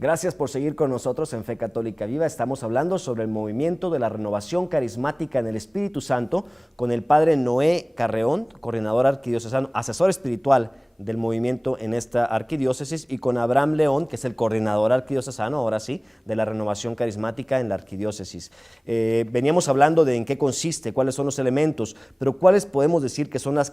Gracias por seguir con nosotros en Fe Católica Viva. Estamos hablando sobre el movimiento de la renovación carismática en el Espíritu Santo con el padre Noé Carreón, coordinador arquidiocesano, asesor espiritual del movimiento en esta arquidiócesis, y con Abraham León, que es el coordinador arquidiocesano, ahora sí, de la renovación carismática en la arquidiócesis. Veníamos hablando de en qué consiste, cuáles son los elementos, pero ¿cuáles podemos decir que son las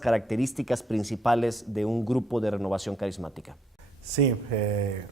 características principales de un grupo de renovación carismática? Sí,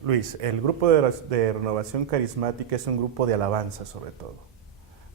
Luis, el grupo de renovación carismática es un grupo de alabanza sobre todo,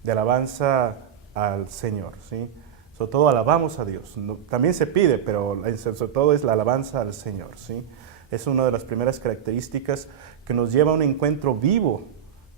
de alabanza al Señor, ¿sí? Sobre todo alabamos a Dios, también se pide, pero sobre todo es la alabanza al Señor, ¿sí? Es una de las primeras características que nos lleva a un encuentro vivo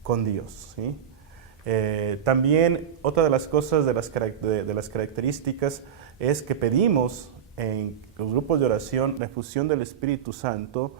con Dios, ¿sí? También otra de las cosas de las características es que pedimos en los grupos de oración la efusión del Espíritu Santo.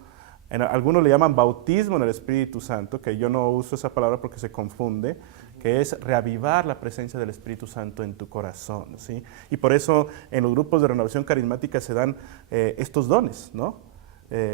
Algunos le llaman bautismo en el Espíritu Santo, que yo no uso esa palabra porque se confunde, que es reavivar la presencia del Espíritu Santo en tu corazón, ¿sí? Y por eso en los grupos de renovación carismática se dan estos dones, ¿no?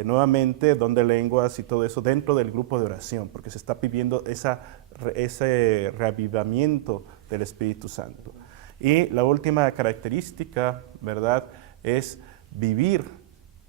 Nuevamente, don de lenguas y todo eso dentro del grupo de oración, porque se está pidiendo ese reavivamiento del Espíritu Santo. Y la última característica, ¿verdad?, es vivir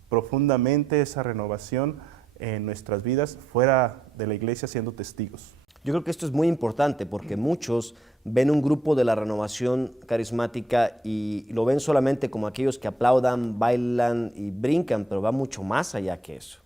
profundamente esa renovación en nuestras vidas fuera de la iglesia siendo testigos. Yo creo que esto es muy importante porque muchos ven un grupo de la renovación carismática y lo ven solamente como aquellos que aplaudan, bailan y brincan, pero va mucho más allá que eso.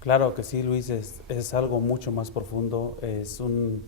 Claro que sí, Luis, es algo mucho más profundo, es un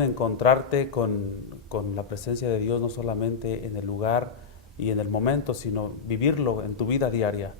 encontrarte con la presencia de Dios, no solamente en el lugar y en el momento, sino vivirlo en tu vida diaria.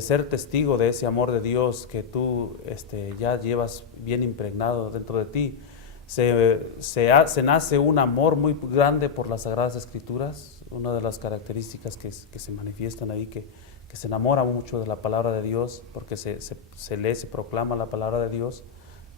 Ser testigo de ese amor de Dios que tú ya llevas bien impregnado dentro de ti. Se nace un amor muy grande por las Sagradas Escrituras, una de las características que se manifiestan ahí, que se enamora mucho de la palabra de Dios, porque se lee, se proclama la palabra de Dios,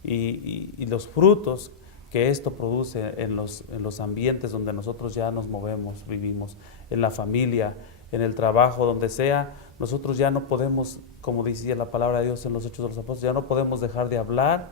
y los frutos que esto produce en los ambientes donde nosotros ya nos movemos, vivimos, en la familia, en el trabajo, donde sea. Nosotros ya no podemos, como decía la palabra de Dios en los Hechos de los Apóstoles, ya no podemos dejar de hablar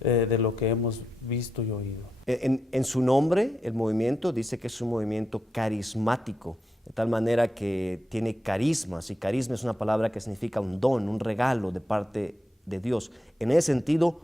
de lo que hemos visto y oído. En su nombre, el movimiento dice que es un movimiento carismático, de tal manera que tiene carismas, y carisma es una palabra que significa un don, un regalo de parte de Dios. En ese sentido,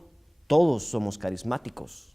todos somos carismáticos.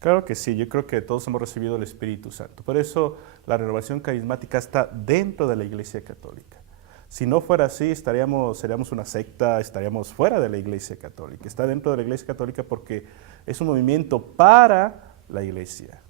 Claro que sí, yo creo que todos hemos recibido el Espíritu Santo. Por eso la renovación carismática está dentro de la Iglesia Católica. Si no fuera así, seríamos una secta, estaríamos fuera de la Iglesia Católica. Está dentro de la Iglesia Católica porque es un movimiento para la Iglesia,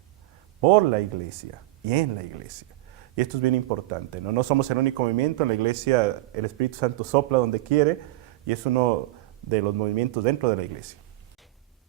por la Iglesia y en la Iglesia. Y esto es bien importante, ¿no? No somos el único movimiento. En la Iglesia el Espíritu Santo sopla donde quiere y es uno de los movimientos dentro de la Iglesia.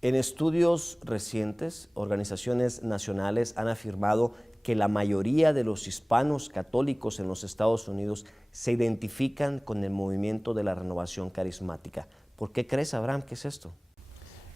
En estudios recientes, organizaciones nacionales han afirmado que la mayoría de los hispanos católicos en los Estados Unidos se identifican con el movimiento de la renovación carismática. ¿Por qué crees, Abraham, que es esto?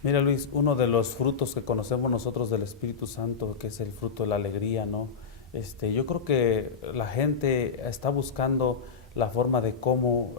Mira, Luis, uno de los frutos que conocemos nosotros del Espíritu Santo, que es el fruto de la alegría, ¿no? Yo creo que la gente está buscando la forma de cómo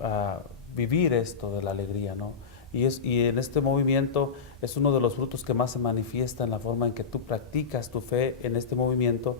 vivir esto de la alegría, ¿no? Y en este movimiento es uno de los frutos que más se manifiesta en la forma en que tú practicas tu fe en este movimiento.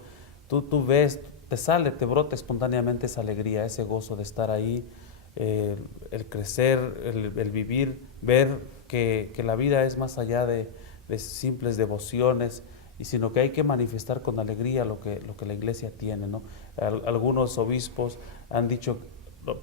Tú ves, te brota espontáneamente esa alegría, ese gozo de estar ahí, el crecer, el vivir, ver que la vida es más allá de simples devociones, y sino que hay que manifestar con alegría lo que la iglesia tiene, ¿no? Algunos obispos han dicho,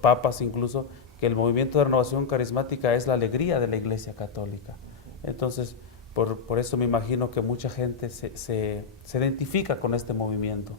papas incluso, que el movimiento de renovación carismática es la alegría de la Iglesia Católica. Entonces, por eso me imagino que mucha gente se identifica con este movimiento,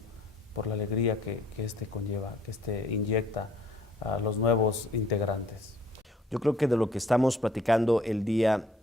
por la alegría que conlleva, que inyecta a los nuevos integrantes. Yo creo que de lo que estamos platicando el día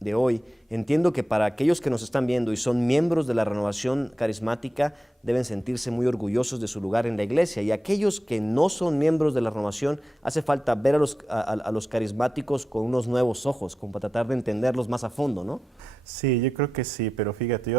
de hoy, entiendo que para aquellos que nos están viendo y son miembros de la renovación carismática, deben sentirse muy orgullosos de su lugar en la iglesia, y aquellos que no son miembros de la renovación, hace falta ver a los carismáticos con unos nuevos ojos, como para tratar de entenderlos más a fondo, ¿no? Sí, yo creo que sí, pero fíjate,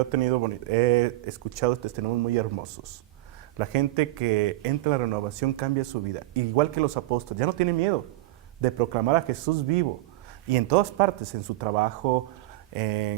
he escuchado testimonios muy hermosos. La gente que entra en la renovación cambia su vida, igual que los apóstoles, ya no tiene miedo de proclamar a Jesús vivo. Y en todas partes, en su trabajo,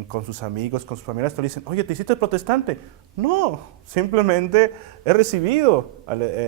con sus amigos, con sus familiares, te dicen, oye, ¿te hiciste protestante? No, simplemente he recibido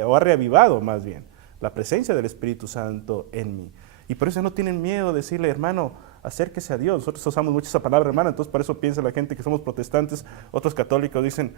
o ha reavivado más bien la presencia del Espíritu Santo en mí. Y por eso no tienen miedo de decirle, hermano, acérquese a Dios. Nosotros usamos mucho esa palabra, hermano, entonces por eso piensa la gente que somos protestantes. Otros católicos dicen,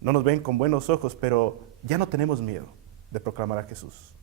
no nos ven con buenos ojos, pero ya no tenemos miedo de proclamar a Jesús.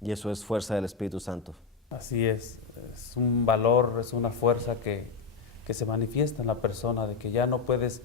Y eso es fuerza del Espíritu Santo. Así es un valor, es una fuerza que se manifiesta en la persona, de que ya no puedes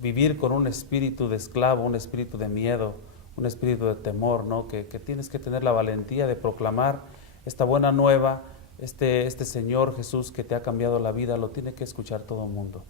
vivir con un espíritu de esclavo, un espíritu de miedo, un espíritu de temor, ¿no? Que tienes que tener la valentía de proclamar esta buena nueva, este Señor Jesús que te ha cambiado la vida, lo tiene que escuchar todo el mundo.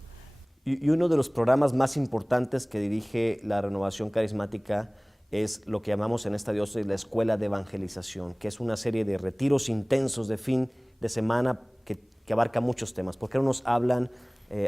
Y uno de los programas más importantes que dirige la Renovación Carismática es lo que llamamos en esta diócesis la Escuela de Evangelización, que es una serie de retiros intensos de fin de semana que abarca muchos temas. ¿Por qué no nos hablan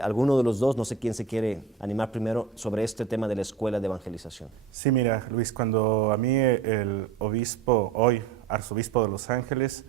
alguno de los dos? No sé quién se quiere animar primero sobre este tema de la Escuela de Evangelización. Sí, mira, Luis, cuando a mí el obispo, hoy arzobispo de Los Ángeles,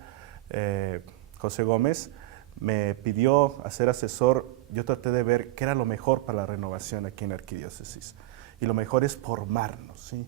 José Gómez, me pidió a ser asesor, yo traté de ver qué era lo mejor para la renovación aquí en la arquidiócesis. Y lo mejor es formarnos, ¿sí?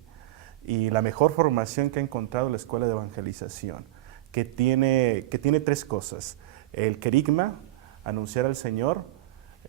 Y la mejor formación que ha encontrado la Escuela de Evangelización, que tiene tres cosas: el querigma, anunciar al Señor;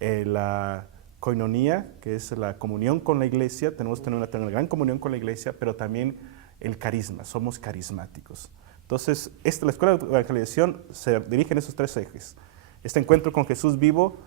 la coinonía, que es la comunión con la iglesia, tenemos que tener una gran comunión con la iglesia, pero también el carisma, somos carismáticos. Entonces, la Escuela de Evangelización se dirige en esos tres ejes: este encuentro con Jesús vivo,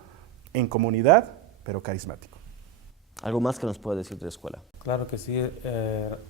en comunidad, pero carismático. ¿Algo más que nos puede decir de la escuela? Claro que sí,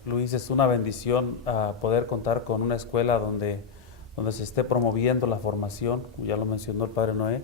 Luis, es una bendición poder contar con una escuela donde se esté promoviendo la formación, como ya lo mencionó el Padre Noé,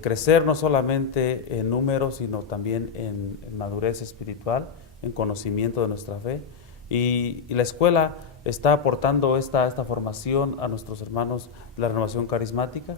crecer no solamente en números, sino también en madurez espiritual, en conocimiento de nuestra fe. Y la escuela está aportando esta formación a nuestros hermanos de la Renovación Carismática.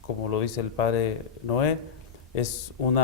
Como lo dice el Padre Noé, es un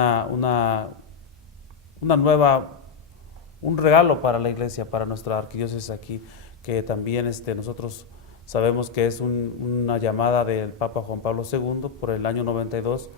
regalo para la iglesia, para nuestra arquidiócesis aquí, que también nosotros sabemos que es una llamada del Papa Juan Pablo II por el año 92,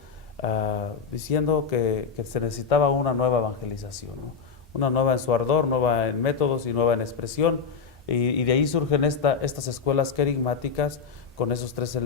diciendo que se necesitaba una nueva evangelización, ¿no? Una nueva en su ardor, nueva en métodos y nueva en expresión, y de ahí surgen estas escuelas querigmáticas con esos tres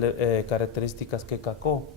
características que cacó: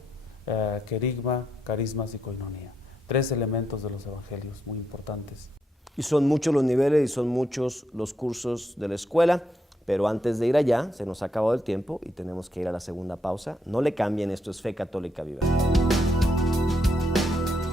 querigma, carismas y coinonía. Tres elementos de los evangelios muy importantes. Y son muchos los niveles y son muchos los cursos de la escuela, pero antes de ir allá, se nos ha acabado el tiempo y tenemos que ir a la segunda pausa. No le cambien, esto es Fe Católica Viva.